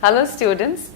Hello students.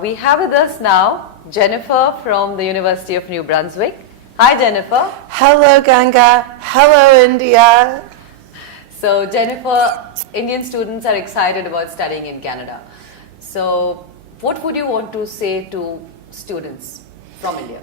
We have with us now Jennifer from the University of New Brunswick. Hi Jennifer. Hello Ganga. Hello India. So Jennifer, Indian students are excited about studying in Canada. So what would you want to say to students from India?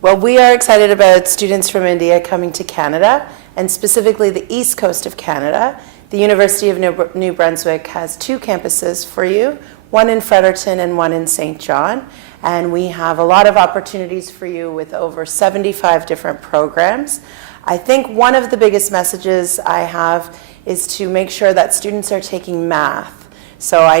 Well, we are excited about students from India coming to Canada, and specifically the east coast of Canada. The University of New Brunswick has two campuses for you, one in Fredericton and one in St. John. And we have a lot of opportunities for you with over 75 different programs. I think one of the biggest messages I have is to make sure that students are taking math. So I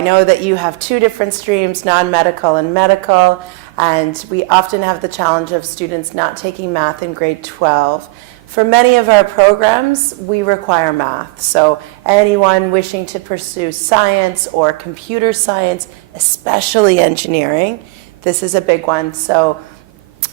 know that you have two different streams, non-medical and medical, and we often have the challenge of students not taking math in grade 12. For many of our programs, we require math. So anyone wishing to pursue science or computer science, especially engineering, this is a big one. So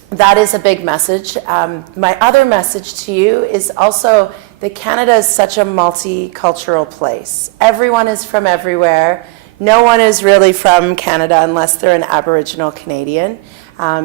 that is a big message. My other message to you is also that Canada is such a multicultural place. Everyone is from everywhere. No one is really from Canada unless they're an Aboriginal Canadian.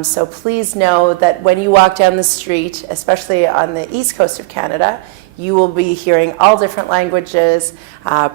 So please know that when you walk down the street, especially on the east coast of Canada, you will be hearing all different languages,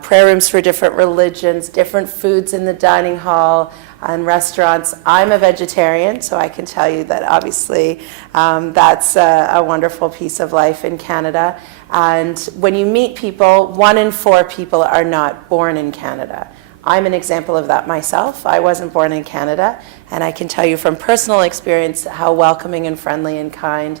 prayer rooms for different religions, different foods in the dining hall and restaurants. I'm a vegetarian, so I can tell you that obviously that's a wonderful piece of life in Canada. And when you meet people, 1 in 4 people are not born in Canada. I'm an example of that myself. I wasn't born in Canada, and I can tell you from personal experience how welcoming and friendly and kind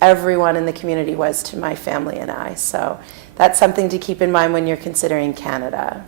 everyone in the community was to my family and I. So that's something to keep in mind when you're considering Canada.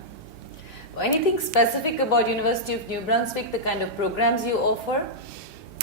Anything specific about University of New Brunswick, the kind of programs you offer?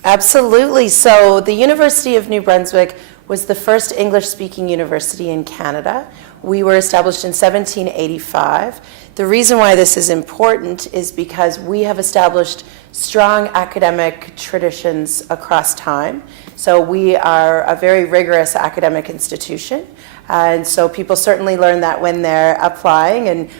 Absolutely. So the University of New Brunswick was the first English-speaking university in Canada. We were established in 1785. The reason why this is important is because we have established strong academic traditions across time. So we are a very rigorous academic institution. And so people certainly learn that when they're applying and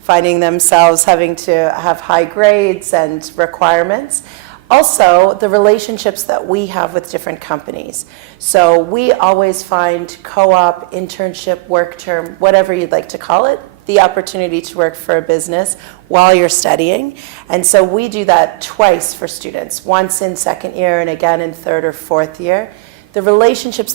finding themselves having to have high grades and requirements. Also, the relationships that we have with different companies. So we always find co-op, internship, work term, whatever you'd like to call it, the opportunity to work for a business while you're studying. And so we do that twice for students, once in second year and again in third or fourth year. The relationships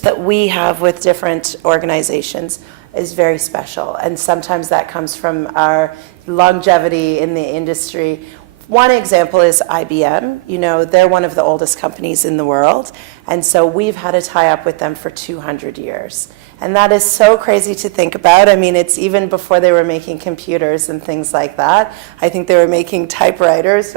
that we have with different organizations is very special. And sometimes that comes from our longevity in the industry. One example is IBM. You know, they're one of the oldest companies in the world. And so we've had a tie-up with them for 200 years. And that is so crazy to think about. I mean, it's even before they were making computers and things like that. I think they were making typewriters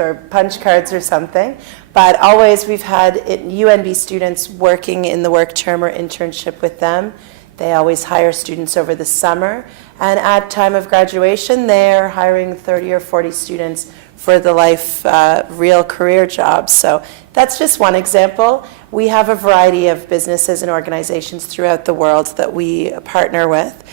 or punch cards or something. But always we've had UNB students working in the work term or internship with them. They always hire students over the summer. And at time of graduation, they're hiring 30 or 40 students for the life real career jobs. So that's just one example. We have a variety of businesses and organizations throughout the world that we partner with.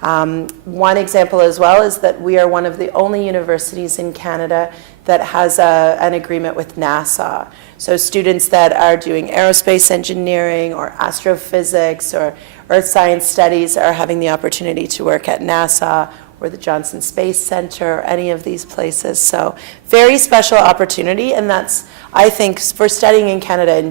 One example as well is that we are one of the only universities in Canada that has an agreement with NASA. So students that are doing aerospace engineering or astrophysics or earth science studies are having the opportunity to work at NASA or the Johnson Space Center, or any of these places. So very special opportunity, and that's, I think, for studying in Canada in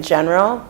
general,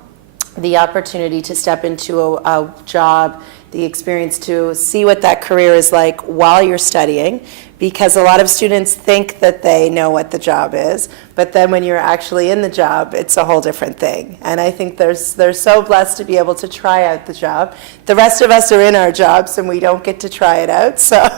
the opportunity to step into a job, the experience to see what that career is like while you're studying, because a lot of students think that they know what the job is, but then when you're actually in the job, it's a whole different thing. And I think they're so blessed to be able to try out the job. The rest of us are in our jobs and we don't get to try it out, so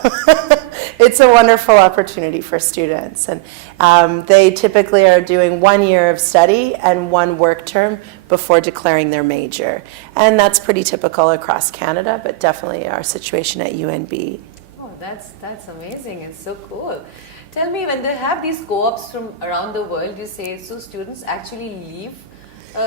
it's a wonderful opportunity for students. And they typically are doing 1 year of study and 1 work term before declaring their major. And that's pretty typical across Canada, but definitely our situation at UNB. Oh, that's amazing. It's so cool. Tell me, when they have these co-ops from around the world, you say, so students actually leave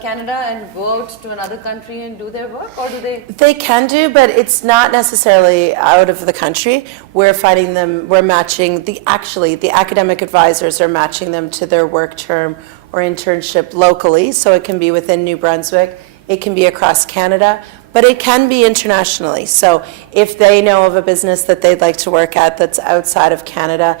Canada and go out to another country and do their work, or do they? They can do, but it's not necessarily out of the country. We're finding them, we're matching the academic advisors are matching them to their work term or internship locally. So it can be within New Brunswick, it can be across Canada, but it can be internationally. So if they know of a business that they'd like to work at that's outside of Canada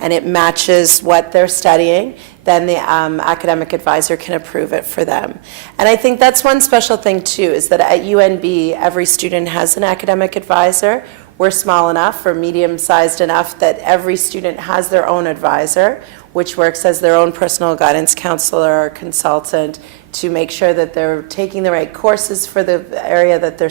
and it matches what they're studying, then the academic advisor can approve it for them. And I think that's one special thing too, is that at UNB, every student has an academic advisor. We're small enough or medium-sized enough that every student has their own advisor, which works as their own personal guidance counselor or consultant to make sure that they're taking the right courses for the area that they're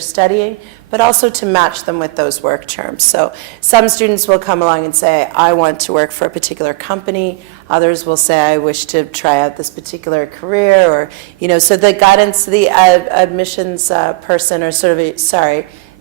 studying, but also to match them with those work terms. So some students will come along and say, I want to work for a particular company. Others will say, I wish to try out this particular career, or, so the guidance, the admissions person, or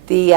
the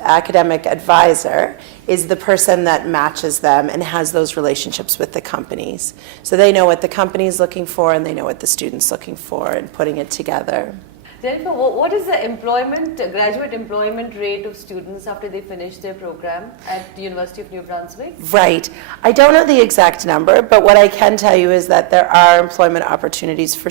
academic advisor is the person that matches them and has those relationships with the companies. So they know what the company is looking for and they know what the student's looking for and putting it together. Jennifer, what is the graduate employment rate of students after they finish their program at the University of New Brunswick? Right. I don't know the exact number, but what I can tell you is that there are employment opportunities for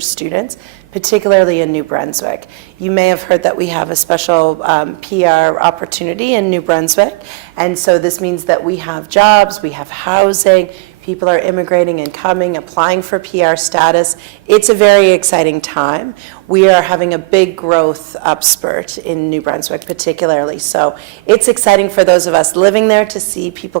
students, particularly in New Brunswick. You may have heard that we have a special PR opportunity in New Brunswick, and so this means that we have jobs, we have housing, people are immigrating and coming, applying for PR status. It's a very exciting time. We are having a big growth upspurt in New Brunswick particularly. So it's exciting for those of us living there to see people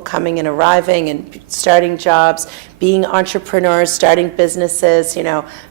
coming and arriving and starting jobs, being entrepreneurs, starting businesses,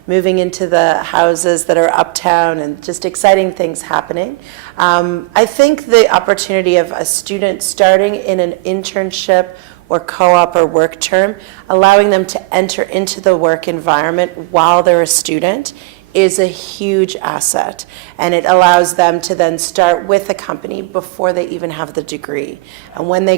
moving into the houses that are uptown, and just exciting things happening. I think the opportunity of a student starting in an internship or co-op or work term, allowing them to enter into the work environment while they're a student is a huge asset. And it allows them to then start with a company before they even have the degree. And when they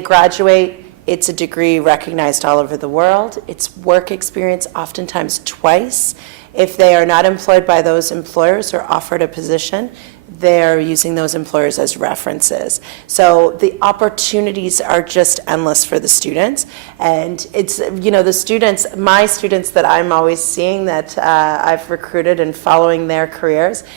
graduate, it's a degree recognized all over the world. It's work experience oftentimes twice. If they are not employed by those employers or offered a position, they're using those employers as references. So the opportunities are just endless for the students. And it's, the students, my students that I'm always seeing that I've recruited and following their careers,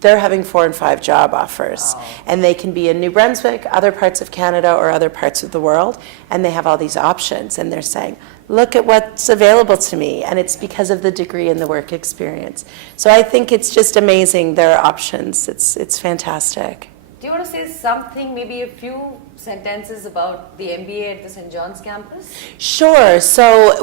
they're having 4 and 5 job offers. Wow. And they can be in New Brunswick, other parts of Canada, or other parts of the world, and they have all these options. And they're saying, look at what's available to me, and it's because of the degree and the work experience. So I think it's just amazing, there are options. It's fantastic. Do you want to say something, maybe a few sentences about the MBA at the St. John's campus? Sure. So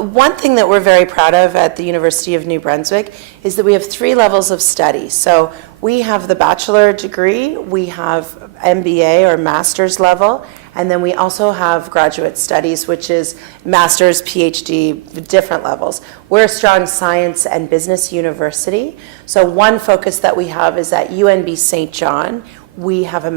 one thing that we're very proud of at the University of New Brunswick is that we have 3 levels of study. So we have the bachelor degree, we have MBA or master's level, and then we also have graduate studies, which is master's, PhD, different levels. We're a strong science and business university. So one focus that we have is at UNB St. John. We have an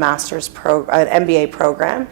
MBA program.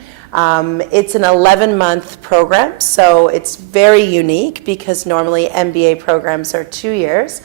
It's an 11-month program, so it's very unique because normally MBA programs are 2 years.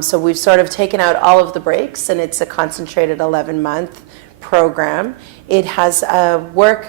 So we've sort of taken out all of the breaks, and it's a concentrated 11-month program. It has a work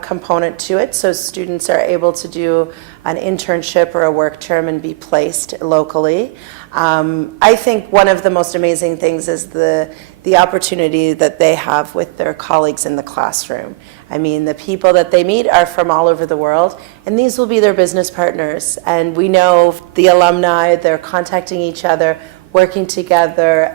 component to it, so students are able to do an internship or a work term and be placed locally. I think one of the most amazing things is the opportunity that they have with their colleagues in the classroom. I mean, the people that they meet are from all over the world, and these will be their business partners. And we know the alumni, they're contacting each other, working together,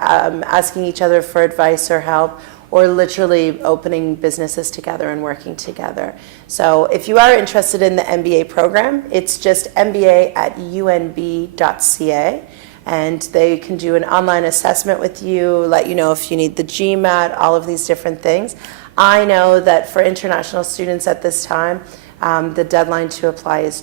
asking each other for advice or help, or literally opening businesses together and working together. So if you are interested in the MBA program, it's just mba@unb.ca. And they can do an online assessment with you, let you know if you need the GMAT, all of these different things. I know that for international students at this time, the deadline to apply is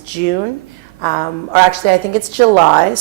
June. Or actually, I think it's July.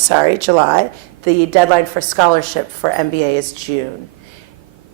The deadline for scholarship for MBA is June.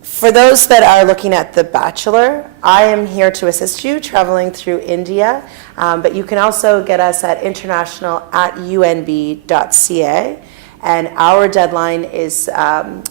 For those that are looking at the bachelor, I am here to assist you traveling through India, but you can also get us at international@unb.ca. And our deadline is,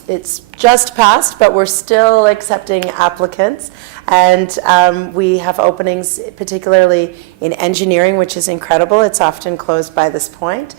it's just passed, but we're still accepting applicants. And we have openings, particularly in engineering, which is incredible. It's often closed by this point.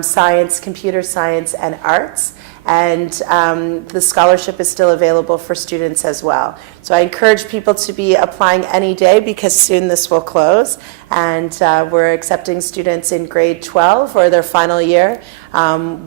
Science, computer science, and arts. And the scholarship is still available for students as well. So I encourage people to be applying any day because soon this will close. And we're accepting students in grade 12 or their final year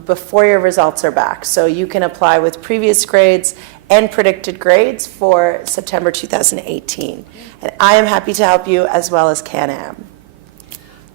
before your results are back. So you can apply with previous grades and predicted grades for September 2018. And I am happy to help you as well as Canam.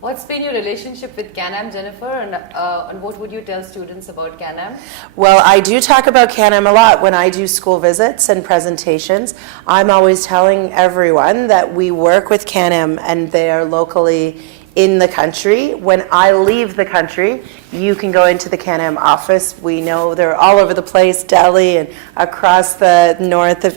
What's been your relationship with Canam, Jennifer, and what would you tell students about Canam? Well, I do talk about Canam a lot when I do school visits and presentations. I'm always telling everyone that we work with Canam and they are locally in the country. When I leave the country, you can go into the Canam office. We know they're all over the place, Delhi and across the north of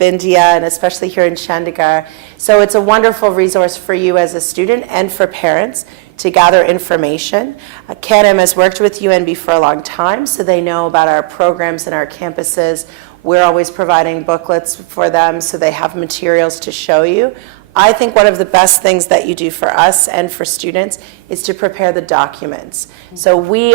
India, and especially here in Chandigarh. So it's a wonderful resource for you as a student and for parents to gather information. Canam has worked with UNB for a long time, so they know about our programs and our campuses. We're always providing booklets for them, so they have materials to show you. I think one of the best things that you do for us and for students is to prepare the documents. So we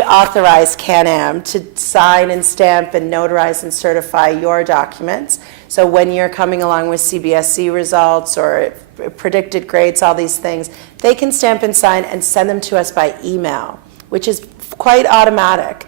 authorize Canam to sign and stamp and notarize and certify your documents. So when you're coming along with CBSE results or predicted grades, all these things, they can stamp and sign and send them to us by email, which is quite automatic.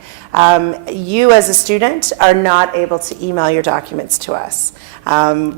You as a student are not able to email your documents to us.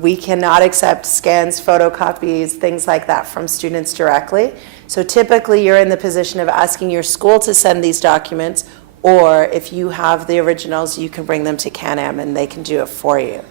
We cannot accept scans, photocopies, things like that from students directly. So typically you're in the position of asking your school to send these documents, or if you have the originals, you can bring them to Canam and they can do it for you.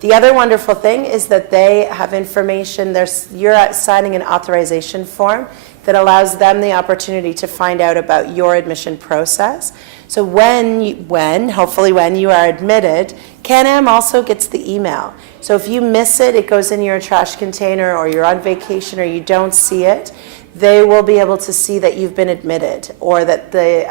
The other wonderful thing is that they have information, you're signing an authorization form that allows them the opportunity to find out about your admission process. So hopefully when you are admitted, Canam also gets the email. So if you miss it, it goes in your trash container, or you're on vacation or you don't see it, they will be able to see that you've been admitted or that the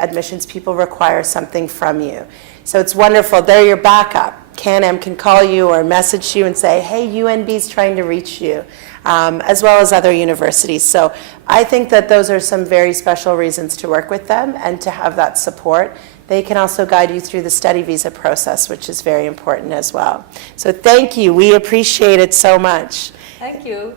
admissions people require something from you. So it's wonderful. They're your backup. Canam can call you or message you and say, hey, UNB's trying to reach you, as well as other universities. So I think that those are some very special reasons to work with them and to have that support. They can also guide you through the study visa process, which is very important as well. So thank you. We appreciate it so much. Thank you.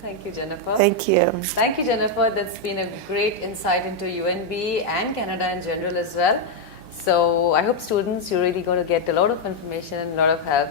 Thank you, Jennifer. Thank you. Thank you, Jennifer. That's been a great insight into UNB and Canada in general as well. So I hope students, you're really going to get a lot of information and a lot of help.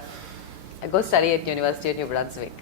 Go study at University of New Brunswick.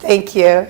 Thank you.